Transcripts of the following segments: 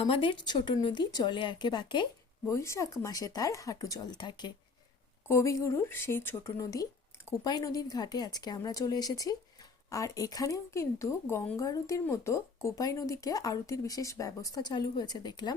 আমাদের ছোট নদী জলে আঁকে বাঁকে, বৈশাখ মাসে তার হাঁটু জল থাকে। কবিগুরুর সেই ছোট নদী কোপাই নদীর ঘাটে আজকে আমরা চলে এসেছি। আর এখানেও কিন্তু গঙ্গা আরতির মতো কোপাই নদীকে আরতির বিশেষ ব্যবস্থা চালু হয়েছে দেখলাম।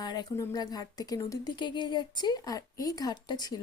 আর এখন আমরা ঘাট থেকে নদীর দিকে এগিয়ে যাচ্ছি। আর এই ঘাটটা ছিল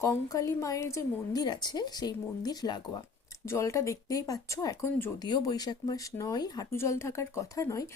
কঙ্কালী মায়ের যে মন্দির আছে সেই মন্দির লাগোয়া। জলটা দেখতেই পাচ্ছ, এখন যদিও বৈশাখ মাস নয়, হাঁটু জল থাকার কথা নয়,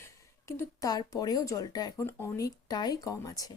কিন্তু তারপরেও জলটা এখন অনেকটাই কম আছে।